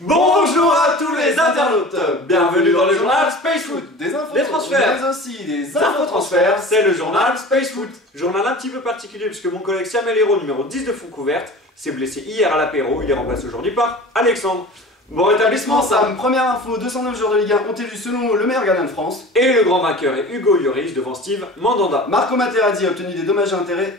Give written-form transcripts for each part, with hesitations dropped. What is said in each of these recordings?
Bonjour à tous les internautes. Bienvenue dans le journal Space Foot. Des infos, des transferts, mais aussi des infotransferts, c'est le journal Space Foot. Journal un petit peu particulier puisque mon collègue Samuel Hérault, numéro 10 de Foncouverte, s'est blessé hier à l'apéro. Il est remplacé aujourd'hui par Alexandre. Bon rétablissement Sam. Première info, 209 joueurs de Ligue 1 ont élu selon le meilleur gardien de France. Et le grand vainqueur est Hugo Lloris devant Steve Mandanda. Marco Materazzi a obtenu des dommages et intérêts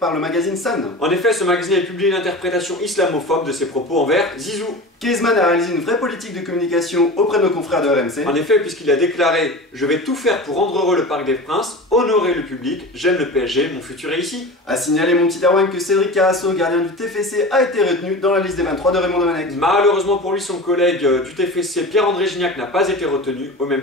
par le magazine Sun. En effet, ce magazine a publié une interprétation islamophobe de ses propos envers Zizou. Griezmann a réalisé une vraie politique de communication auprès de nos confrères de RMC. En effet, puisqu'il a déclaré « Je vais tout faire pour rendre heureux le Parc des Princes, honorer le public, j'aime le PSG, mon futur est ici ». A signalé mon petit Erwan que Cédric Carasso, gardien du TFC, a été retenu dans la liste des 23 de Raymond Domenech. Malheureusement pour lui, son collègue du TFC, Pierre-André Gignac, n'a pas été retenu, au même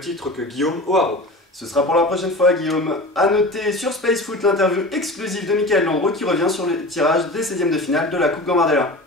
titre que Guillaume O'Haraud. Ce sera pour la prochaine fois, Guillaume. A noter sur Space Foot l'interview exclusive de Michael Landreau qui revient sur le tirage des 16e de finale de la Coupe Gambardella.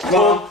Point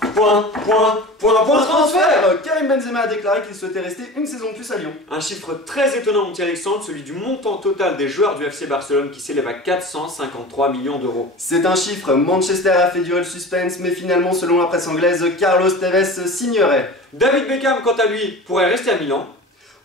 transfert. Karim Benzema a déclaré qu'il souhaitait rester une saison de plus à Lyon. Un chiffre très étonnant, mon petit Alexandre, celui du montant total des joueurs du FC Barcelone qui s'élève à 453 millions d'euros. C'est un chiffre, Manchester a fait durer le suspense, mais finalement, selon la presse anglaise, Carlos Tevez signerait. David Beckham, quant à lui, pourrait rester à Milan.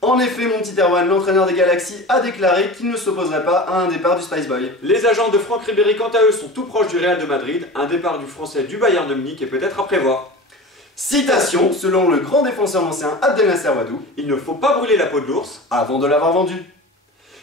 En effet, mon petit Erwan, l'entraîneur des Galaxies, a déclaré qu'il ne s'opposerait pas à un départ du Spice Boy. Les agents de Franck Ribéry, quant à eux, sont tout proches du Real de Madrid. Un départ du français du Bayern de Munich est peut-être à prévoir. Citation, selon le grand défenseur ancien Abdel Nasser Wadou, il ne faut pas brûler la peau de l'ours avant de l'avoir vendu.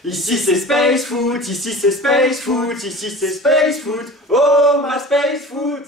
Ici c'est Space Foot, ici c'est Space Foot, ici c'est Space Foot, oh ma Space Foot.